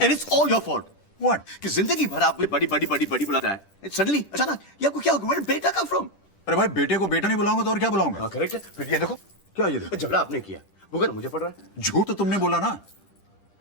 And it's all your fault. What? कि जिंदगी भर आपको बड़ी बुलाता है. And suddenly अचानक ये आपको क्या हो गया? Where did बेटा come from? अरे भाई बेटे को बेटा नहीं बुलाऊंगा तो और क्या बुलाऊंगा? करेक्ट है. फिर ये देखो क्या ये देखो? झगड़ा आपने किया. भुगत मुझे पड़ रहा है. झूठ तो तुमने बोला ना?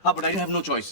हाँ, but I have no choice.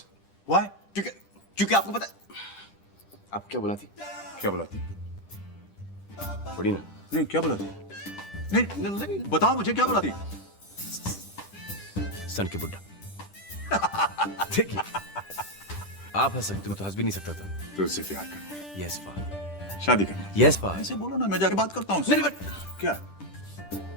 Why? क्योंकि आपको पता आप क्या बोला थी? क्या बोला थी? थोड़ी ना. नहीं क्या बोला थी? नहीं बताओ मुझे क्या बोला थी? सन की बुड्ढा. देखिए आप हंस सकते हो तो हंस भी नहीं सकता था. तो उससे प्यार करना. Yes, father. शादी करना. Yes, father. ऐसे बोलो ना मैं जाके बात करता हूँ. नहीं, but क्या?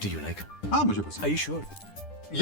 do you like her? हाँ मुझे पसंद. Are you sure?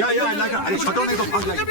या I like her. अरे छोड़ो नहीं तो भाग जाएगी.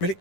मिली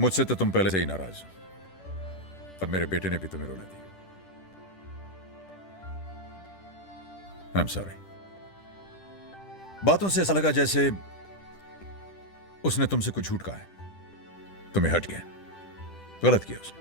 मुझसे तो तुम पहले से ही नाराज हो. अब मेरे बेटे ने भी तुम्हें रोने दी. I am sorry. बातों से ऐसा लगा जैसे उसने तुमसे कुछ झूठ कहा है. तुम्हें हट गया. गलत किया उसने.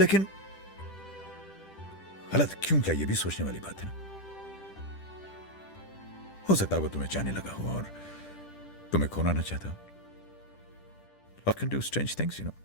लेकिन गलत क्यों किया ये भी सोचने वाली बात है ना. हो सकता है वो तुम्हें चाहने लगा हो और तुम्हें खोना ना चाहता हो. Love can do strange things, you know.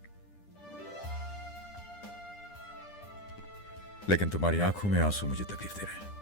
लेकिन तुम्हारी आंखों में आंसू मुझे तकलीफ दे रहे हैं.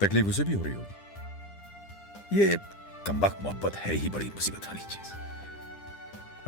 तकलीफ उसे भी हो रही होगी. ये कमबख्त मोहब्बत है ही बड़ी मुसीबत वाली चीज.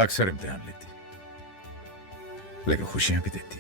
अक्सर इम्तिहान लेती लेकिन खुशियां भी देती.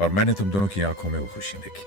और मैंने तुम दोनों की आंखों में वो खुशियां देखी.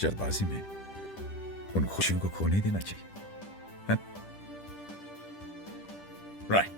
जल्दबाजी में उन खुशियों को खो नहीं देना चाहिए. राइट.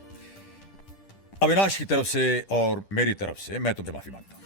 अविनाश की तरफ से और मेरी तरफ से मैं तुमसे माफी मांगता हूं.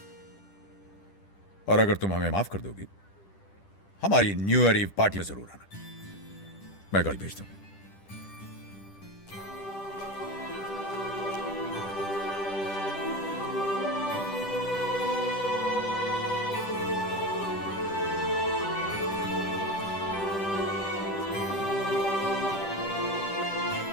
और अगर तुम हमें माफ कर दोगी हमारी न्यू ईयर ईव पार्टी में जरूर आना. मैं गाड़ी भेज दूंगा.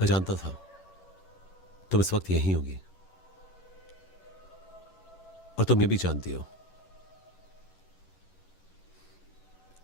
मैं जानता था तुम इस वक्त यहीं होगी. और तुम ये भी जानती हो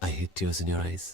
I hate tears in your eyes.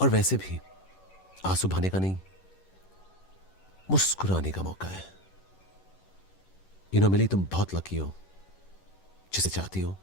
और वैसे भी आंसू बहाने का नहीं मुस्कुराने का मौका है. यू नो मिली तुम बहुत लकी हो. जिसे चाहती हो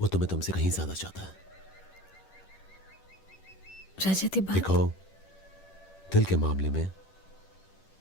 वो तुम्हें तुमसे कहीं ज्यादा चाहता है. रजत बात देखो दिल के मामले में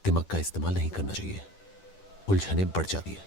दिमाग का इस्तेमाल नहीं करना चाहिए. उलझने बढ़ जाती है.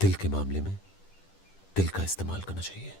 दिल के मामले में दिल का इस्तेमाल करना चाहिए.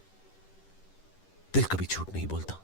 दिल कभी झूठ नहीं बोलता.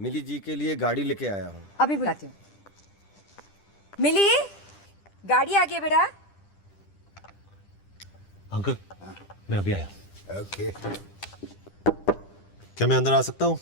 मिली जी के लिए गाड़ी लेके आया हूँ. अभी बुलाती हूँ. मिली गाड़ी आ गई बेटा. अंकल मैं अभी आया. ओके. क्या मैं अंदर आ सकता हूँ?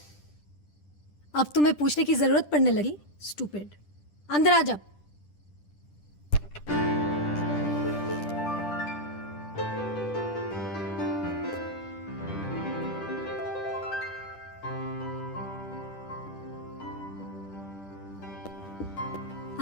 अब तुम्हें पूछने की जरूरत पड़ने लगी. स्टूपिड. अंदर आ जा.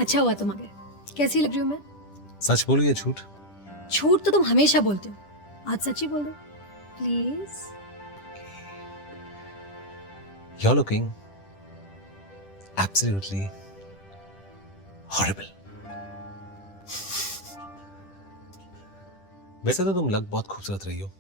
अच्छा हुआ तुम आ गए. कैसी लग रही हूँ मैं? सच बोल गई झूठ? झूठ तो तुम हमेशा बोलते हो. आज सच्ची बोल दो please. You're looking absolutely horrible. वैसे तो तुम लग बहुत खूबसूरत रही हो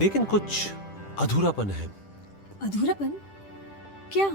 लेकिन कुछ अधूरापन है. अधूरापन? क्या?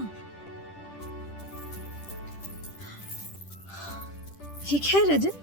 ये क्या है रजत?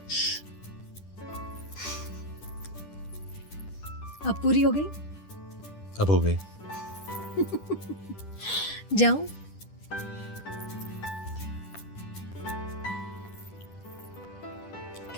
अब पूरी हो गई? अब हो गई. जाऊं?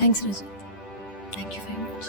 Thanks Rajat. Thank you very much.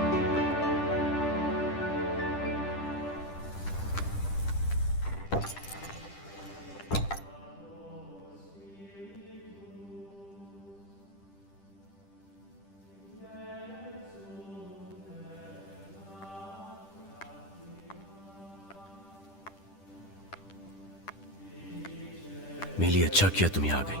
मिली, अच्छा किया तुम यहाँ आ गई,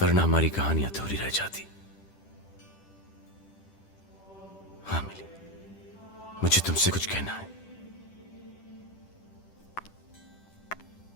वरना हमारी कहानी अधूरी रह जाती। हाँ मिली, मुझे तुमसे कुछ कहना है।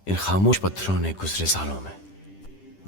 इन खामोश पत्थरों ने गुजरे सालों में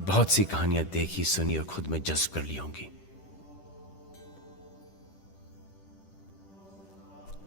बहुत सी कहानियां देखी, सुनी और खुद में जज्ब कर ली होंगी,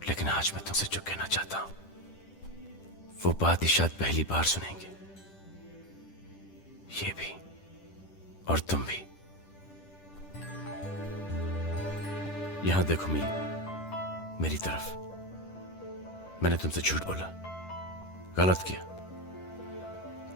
लेकिन आज मैं तुमसे जो कहना चाहता हूं वो बात ही शायद पहली बार सुनेंगे, ये भी और तुम भी। यहां देखो मेरी तरफ। मैंने तुमसे झूठ बोला, गलत किया,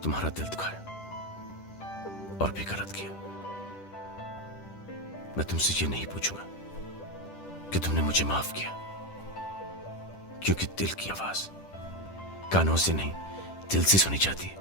तुम्हारा दिल दुखाया, और भी गलत किया। मैं तुमसे ये नहीं पूछूंगा कि तुमने मुझे माफ किया, क्योंकि दिल की आवाज कानों से नहीं दिल से सुनी जाती है।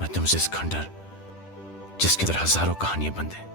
मैं तुमसे इस खंडर जिसके अंदर हजारों कहानियां बंद हैं,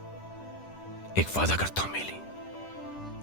एक वादा करता हूं मिली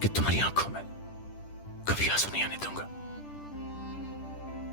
कि तुम्हारी आंखों में कभी आंसू नहीं आने दूंगा।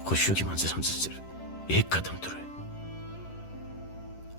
खुशियों की मंजिल हमसे सिर्फ एक कदम दूर है,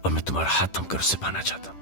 और मैं तुम्हारा हाथ थमकर उससे पाना चाहता हूं।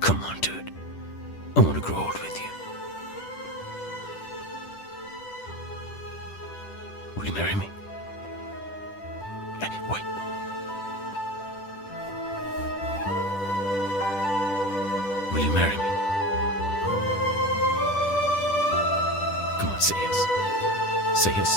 Come on, dude. I want to grow old with you. Will you marry me? Hey, wait. Will you marry me? Come on, say yes. Say yes.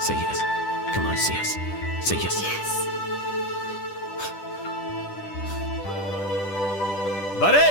Say yes. Come on, say yes. Say yes. Yes. Buddy!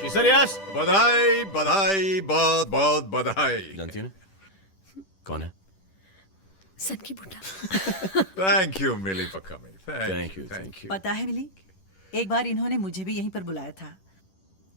She said yes. बधाई बधाई, बहुत बहुत बधाई। जानती हो ना कौन है? सन की बुढ़ा। Thank you Mili for coming. Thank you, thank you. पता है मिली, एक बार इन्होंने मुझे भी यहीं पर बुलाया था।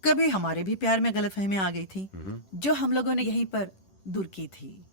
कभी हमारे भी प्यार में गलतफहमियां आ गई थी, जो हम लोगों ने यहीं पर दूर की थी।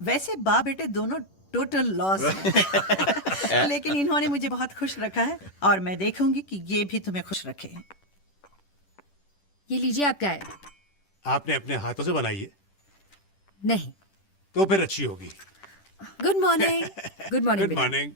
वैसे बाप बेटे दोनों टोटल लॉस हैं। लेकिन इन्होंने मुझे बहुत खुश रखा है, और मैं देखूंगी कि ये भी तुम्हें खुश रखे। ये लीजिए आपका है। आपने अपने हाथों से बनाई है नहीं। तो फिर अच्छी होगी। Good morning. Good morning. Good morning.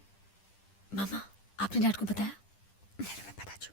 मामा, आपने डैड को बताया? मैं बता दूं।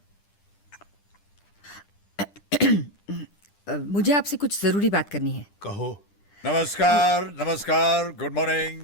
मुझे आपसे कुछ जरूरी बात करनी है। कहो। नमस्कार नमस्कार, गुड मॉर्निंग।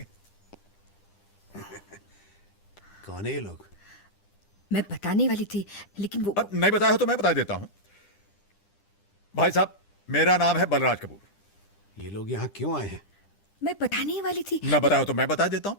कौन है ये लोग? मैं बताने वाली थी, लेकिन वो अब नहीं बताया हो तो मैं बता देता हूं। भाई साहब, मेरा नाम है बलराज कपूर। ये लोग यहाँ क्यों आए हैं? मैं बताने वाली थी। न बताया हो तो मैं बता देता हूं।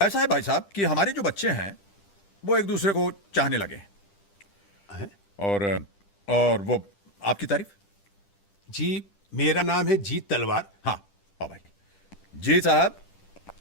ऐसा है भाई साहब कि हमारे जो बच्चे हैं वो एक दूसरे को चाहने लगे हैं। हैं? और वो आपकी तारीफ। जी, मेरा नाम है जीत तलवार। हाँ, आओ भाई। जी साहब,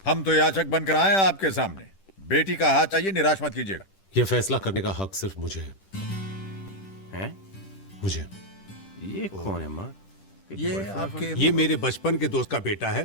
हम तो याचक बनकर आए हैं आपके सामने। बेटी का हाथ चाहिए, निराश मत कीजिएगा। यह फैसला करने का हक सिर्फ मुझे है। हैं? मुझे। ये कौन है माँ? ये आपके ये मेरे बचपन के दोस्त का बेटा है,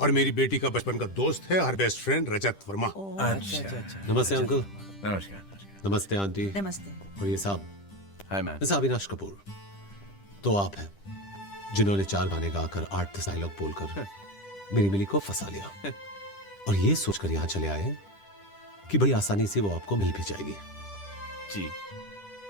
और मेरी बेटी का बचपन का दोस्त है, हर बेस्ट फ्रेंड रजत वर्मा। अच्छा। नमस्ते अंकल। नमस्कार नमस्कार। नमस्ते आंटी। नमस्ते। और ये साहब, हाय मैम। मैं अविनाश कपूर। तो आप हैं जिन्होंने 4 गाने गाकर 8 डायलॉग बोलकर मेरी मिली को फंसा लिया, और ये सोचकर यहाँ चले आए कि बड़ी आसानी से वो आपको मिल भी जाएगी। जी।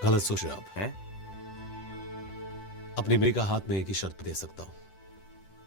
गलत सोच रहे आप हैं? अपनी मिली का हाथ में एक ही शर्त दे सकता हूँ।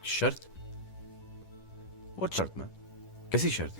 शर्त? What शर्त मैम? कैसी शर्त?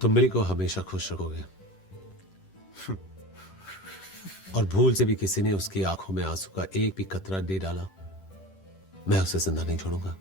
तुम मिली को हमेशा खुश रखोगे, और भूल से भी किसी ने उसकी आंखों में आंसू का एक भी कतरा दे डाला, मैं उसे जिंदा नहीं छोड़ूंगा।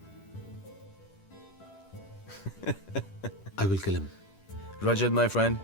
I will kill him. Rajat my friend,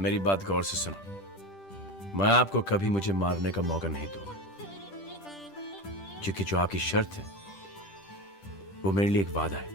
मेरी बात गौर से सुनो। मैं आपको कभी मुझे मारने का मौका नहीं दूंगा, क्योंकि जो आपकी शर्त है वो मेरे लिए एक वादा है।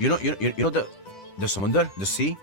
You know the समुंदर, the sea,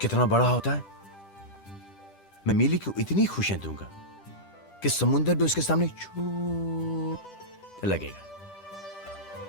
कितना बड़ा होता है। मैं मिली को इतनी खुशियां दूंगा कि समुंदर भी उसके सामने छोटा लगेगा।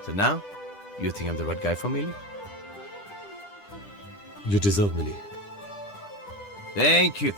So now you think I'm the right guy for Millie? You deserve milli. Thank you.